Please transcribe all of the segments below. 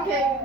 Okay.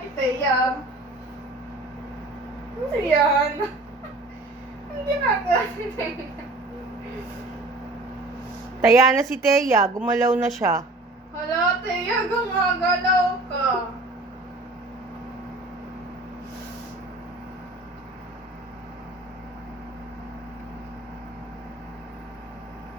Ay, Teya. Ano yan? Ang ginagawa si Teya. Taya na si Teya, gumalaw na siya. Hala, Teya, gumagalaw ka.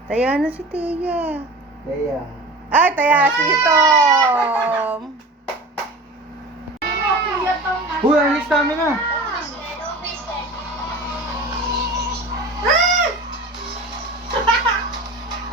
Taya na si Teya. Kaya. Ay, taya si Tom. Uy, ang stamina.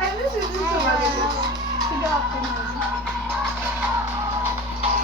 Ano si sumali dito? Sige, ako na.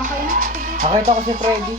Okay na? Sige. Nakita ko si Freddy.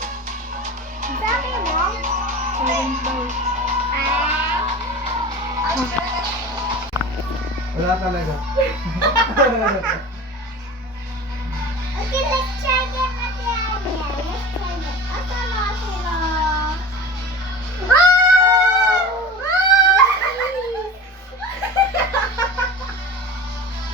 Wala talaga. Okay, let's try again at the end. Let's try again.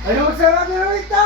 Ano magsara na ito?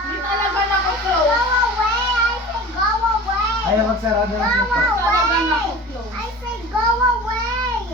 Hindi talaga Go naka-close. away! I say go away! Ayaw magsara na Go ito. Talaga away! naka-close. I say go away!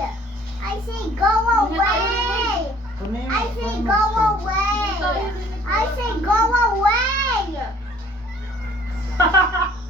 I say go away! I say go away! I say go away!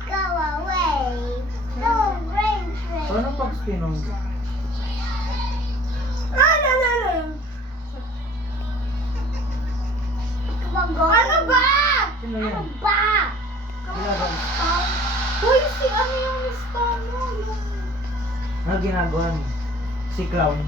Go away! Don't rain rain! Paano pag spinong? Ano ba? Sino yan? Ba? Wala ba? Uy, si ano yung misto mo? Ano ginagawa niyo? Si Clown.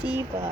Chiba.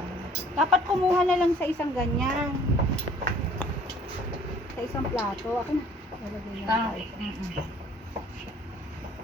Dapat kumuha na lang sa isang ganyan. Sa isang plato. Ako na. Lalagay na tayo. Mm-mm.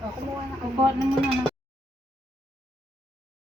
O, kumuha na kayo. Kukuha na muna ng